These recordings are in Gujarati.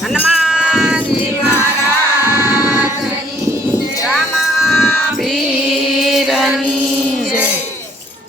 હનુમાનજી મહારાજની રામાભીરની જય.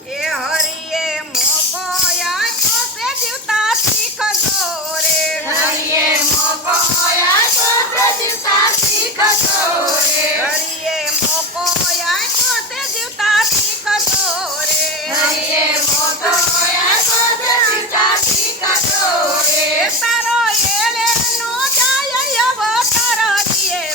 એ હરિએ મોકો આપ્યો છે જીવતા શીખજો રે. હરિએ મોકો આપ્યો છે જીવતા શીખજો રે. હરિએ મોકો આપ્યો છે જીવતા શીખજો રે. હરિએ મોકો આપ્યો છે જીવતા શીખજો રે. તારો એળે નો જાય અવતાર દિયે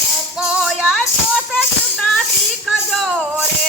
મોકો આપ્યો છે જીવતા શીખજો રે.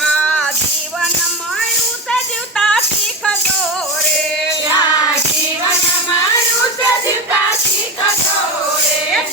આ જીવન મળ્યું છે જીવતા શીખજો રે.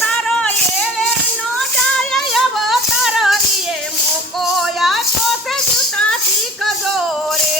તારો એળે નો જાય અવતાર દિયે મોકો આપ્યો છે જીવતા શીખજો રે.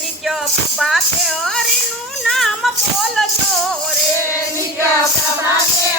નિત્ય પ્રભાતે હરિનું નામ બોલજો રે. નિત્ય પ્રભાતે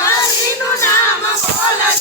હરિનું નામ બોલજો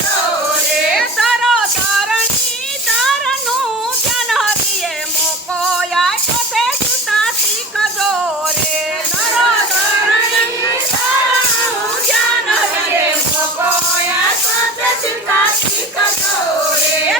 રે. તારો ધરણી ધરનું ધ્યાન હરિએ મોકો આપ્યો છે જીવતા શીખજો રે.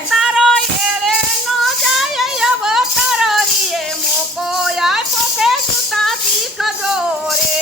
તારો એળે નો જાય અવતાર દિયે મોકો આપ્યો છે જીવતા શીખજો રે.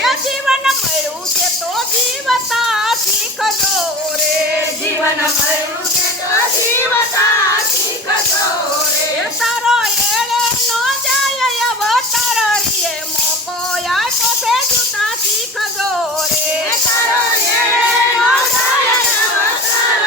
એ જીવન મળ્યું છે તો જીવતા શીખજો રે. જીવન મળ્યું છે તો જીવતા શીખજો રે. તારો એળે નો જાય અવતાર દિયે મોકો આપ્યો છે જીવતા શીખજો રે. તારો એળે નો જાય અવતાર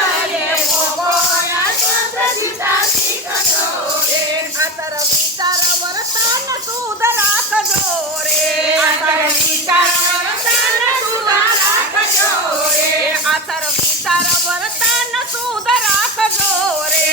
મોકો આપ્યો છે જીવતા શીખજો રે. આતર વિચાર વર્તન શુદ્ધ રાખજો રે. આતર વિચાર વર્તન શુદ્ધ રાખજો રે. આતર વિચાર વર્તન શુદ્ધ રાખજો રે.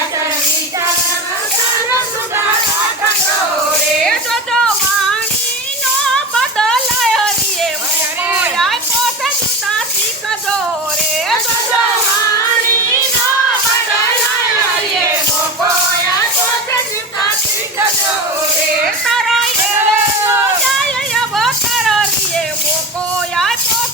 આતર વિચાર વર્તન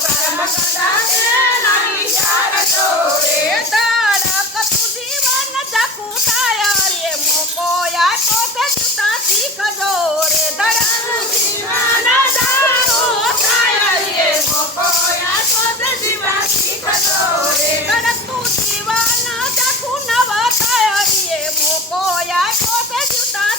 કર્મ કરતા તેના વિચાર જો રે ધડકતું જીવન ઝાખું થાય રે મોકો આપ્યો છે જીવતા શીખજો રે ધડકતું જીવન ઝાખું થાય રે મોકો આપ્યો છે જીવતા શીખજો રે ધડકતું જીવન ઝાખું નવ થાય રે મોકો આપ્યો છે જીવતા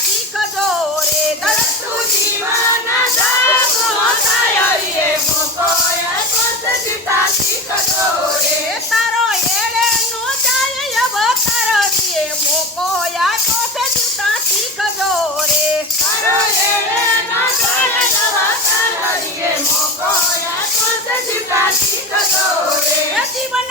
શીખજો રે ધડકતું જીવન ઝાખું થાય રે મોકો આપ્યો છે જીવતા શીખજો રે તારો એળે નો જાય અવતાર રે મોકો આપ્યો છે જીવતા શીખજો રે તારો એળે ના જાય અવતાર રે મોકો આપ્યો છે જીવતા શીખજો રે જીવન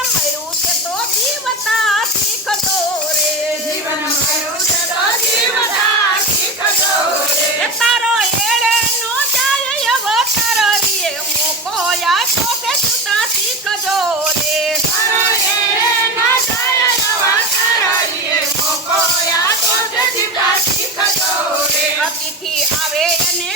મળ્યું છે તો જીવતા શીખજો રે જીવન મળ્યું છે તો જીવતા શીખજો રે તારો એળે નો જાય અવતાર રે મોકો આપ્યો છે જીવતા શીખજો રે તારો એળે ના જાય અવતાર રે મોકો આપ્યો છે જીવતા શીખજો રે અતિથિ આવે અને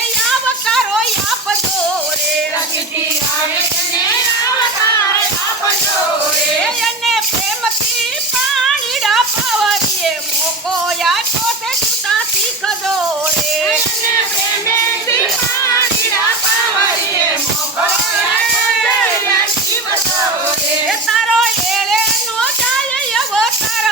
આવકારો આપજો રે પ્રકૃતિ આવે અને અવતાર આપજો રે અને પ્રેમથી પાણી પાવરીએ મોકો આપ્યો છે જીવતા શીખજો રે અને પ્રેમેથી પાણીના પાવરીએ મોકો આપ્યો છે જીવતા શીખજો રે તારો એળે નો જાય અવતાર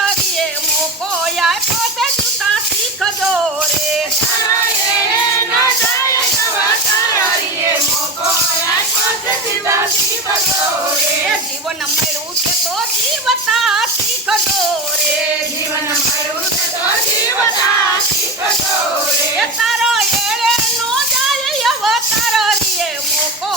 રે મોકો આપ્યો છે જીવતા શીખજો રે તારો એળે ના જાય અવતાર રે મોકો આપ્યો છે જીવતા શીખજો રે જીવન મળ્યું છે તો જીવતા શીખજો રે જીવન મળ્યું છે તો જીવતા શીખજો રે તારો એળે નો જાય અવતાર રે મોકો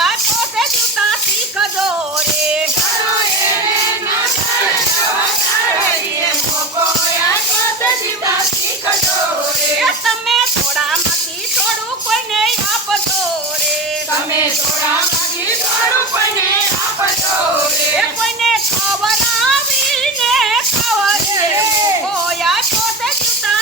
આપ્યો છે જીવતા શીખજો રે તારો એળે ના જાય અવતાર રે મોકો આપ્યો છે જીવતા શીખજો રે તમે થોડામાંથી થોડું કોઈને આપજો રે તમે થોડામાંથી થોડું કોઈને આપજો રે કોઈને ખવડાવીને ખવરે મોકો આપ્યો છે જીવતા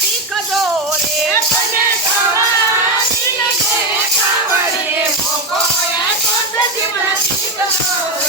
શીખજો રે અને ખવડાવીને ખવડીએ મોકો આપ્યો છે જીવતા શીખજો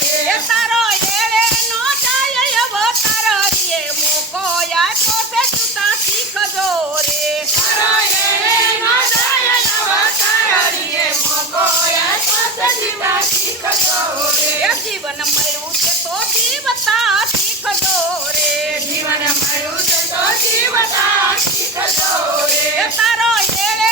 રે તારો એળે નો જાય અવતાર રે મોકો આપ્યો છે જીવતા શીખજો રે તારો એળે ના જાય અવતાર રે મોકો આપ્યો છે જીવતા શીખજો રે જીવન મળ્યું છે તો જીવતા શીખજો રે જીવન મળ્યું છે તો જીવતા શીખજો રે તારો એળે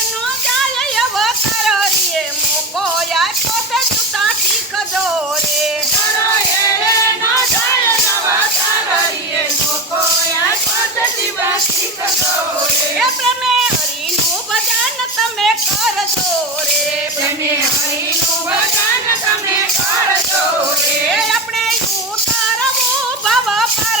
નો જાય અવતાર રે મોકો આપ્યો છે જીવતા શીખજો રે તારો એળે ના જાય અવતાર રે મોકો આપ્યો છે જીવતા શીખજો રે પ્રેમે હરિનું ભજન તમે કરજો રે પ્રેમે હરિનું ભજન તમે કરજો રે આપણે ઉતારવું ભવ પર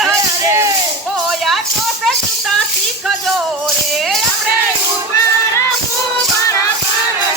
રે મોકો આપ્યો છે જીવતા શીખજો રે આપણે ઉપર પર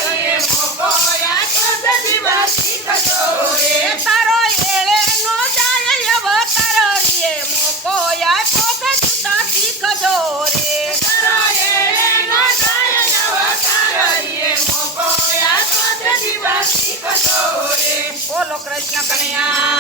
રે મોકો આપ્યો છે જીવતા શીખજો રે તારો એળે નો જાય અવતાર રે મોકો આપ્યો છે જીવતા શીખજો રે તારો એળે ના જાય અવતાર રે મોકો આપ્યો છે જીવતા શીખજો રે બોલો કૃષ્ણ કનૈયા